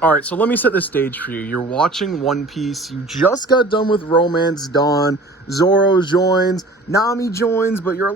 All right, so let me set the stage for you. You're watching One Piece. You just got done with Romance Dawn. Zoro joins, Nami joins, but you're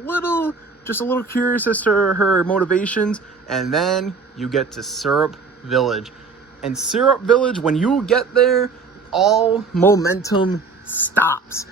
just a little curious as to her motivations. And then you get to Syrup Village. And Syrup Village, when you get there, all momentum stops.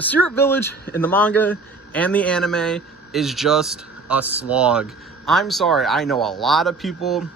Syrup Village in the manga and the anime is just a slog. I'm sorry, I know a lot of people,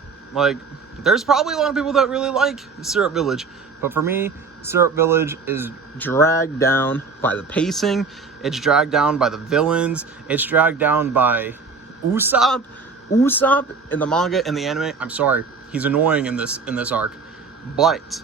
there's probably a lot of people that really like Syrup Village, but for me, Syrup Village is dragged down by the pacing, it's dragged down by the villains, it's dragged down by Usopp. Usopp in the manga and the anime, I'm sorry, he's annoying in this arc. But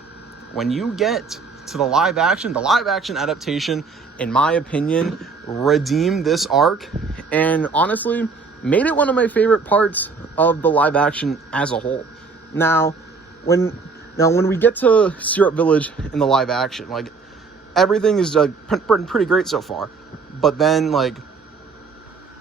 when you get to the live action adaptation, in my opinion, redeemed this arc and honestly made it one of my favorite parts of the live action as a whole. Now when we get to Syrup Village in the live action, everything is pretty great so far. But then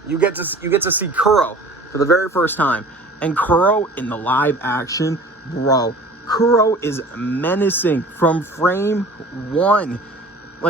you get to see Kuro for the very first time, and Kuro in the live action, bro, Kuro is menacing from frame one.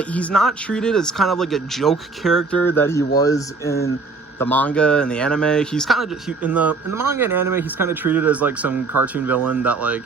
He's not treated as kind of like a joke character that he was in the manga and the anime. He's kind of in the manga and anime, he's kind of treated as some cartoon villain that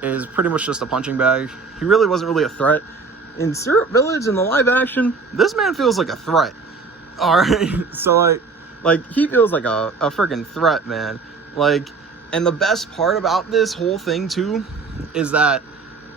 is pretty much just a punching bag. He really wasn't really a threat. In Syrup Village in the live action, this man feels like a threat. All right, so he feels like a freaking threat, man. And the best part about this whole thing too is that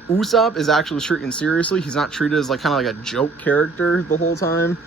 Usopp is actually treated seriously. He's not treated as kind of like a joke character the whole time.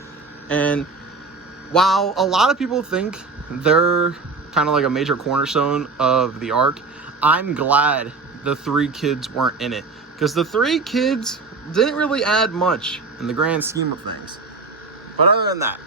And while a lot of people think they're kind of like a major cornerstone of the arc, I'm glad the three kids weren't in it, because the three kids didn't really add much in the grand scheme of things. But other than that,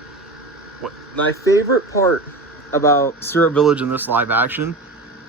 my favorite part about Syrup Village in this live action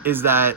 is that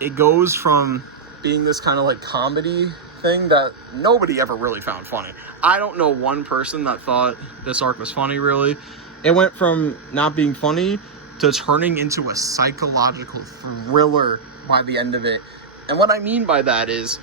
it goes from being this kind of comedy thing that nobody ever really found funny. I don't know one person that thought this arc was funny, really. It went from not being funny to turning into a psychological thriller by the end of it. And what I mean by that is,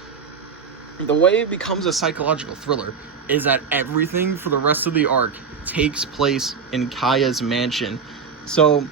the way it becomes a psychological thriller is that everything for the rest of the arc takes place in Kaya's mansion. So,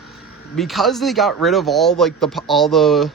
because they got rid of all the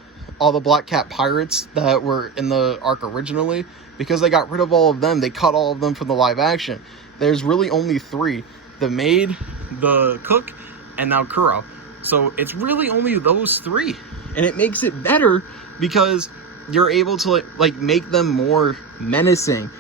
Black Cat pirates that were in the arc originally, because they got rid of all of them, they cut all of them from the live action. There's really only three: the maid, the cook, and now Kuro. So it's really only those three, and it makes it better because you're able to make them more menacing,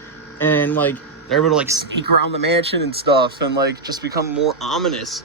and they're able to sneak around the mansion and stuff, and just become more ominous.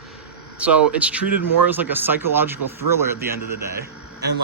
So it's treated more as a psychological thriller at the end of the day. And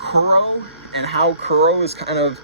Kuro, and how Kuro is kind of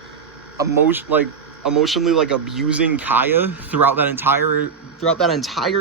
emotionally abusing Kaya throughout that entire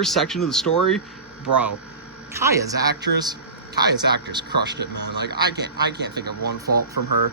section of the story, bro. Kaya's actress crushed it, man. I can't think of one fault from her.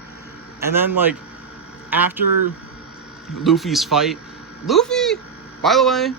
And then after Luffy's fight, by the way,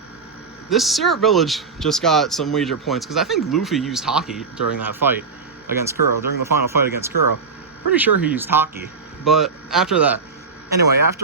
this Syrup Village just got some major points, because I think Luffy used Haki during that fight against Kuro, during the final fight against Kuro. Pretty sure he used Haki. But after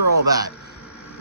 all that,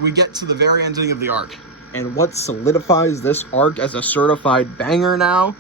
we get to the very ending of the arc. And what solidifies this arc as a certified banger now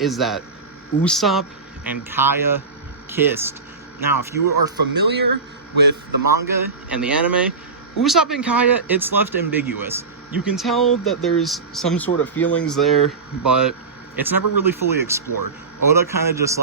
is that Usopp and Kaya kissed. Now, if you are familiar with the manga and the anime, Usopp and Kaya, it's left ambiguous. You can tell that there's some sort of feelings there, but it's never really fully explored. Oda kind of just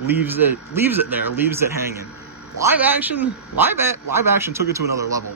leaves it there, leaves it hanging. Live action took it to another level.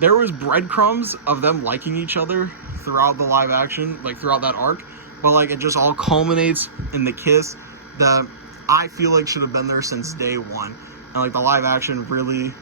There was breadcrumbs of them liking each other throughout the live action, throughout that arc, but it just all culminates in the kiss that I feel should have been there since day one. And the live action really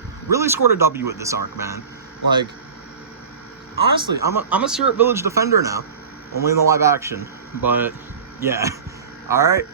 scored a W with this arc, man. Honestly, I'm a Syrup Village defender now, only in the live action. But yeah, all right.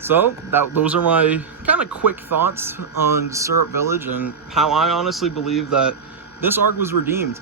So those are my kind of quick thoughts on Syrup Village and how I honestly believe that this arc was redeemed.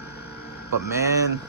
But man,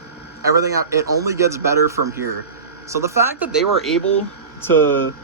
it only gets better from here. So the fact that they were able to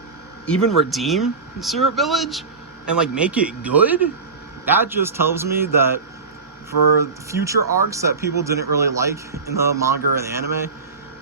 even redeem Syrup Village and make it good, that just tells me that for future arcs that people didn't really like in the manga and anime,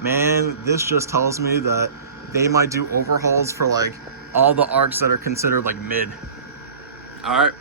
man, this just tells me that they might do overhauls for like all the arcs that are considered like mid. All right,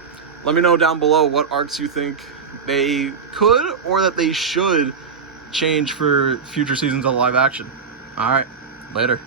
let me know down below what arcs you think they could or that they should change for future seasons of live action. All right, later.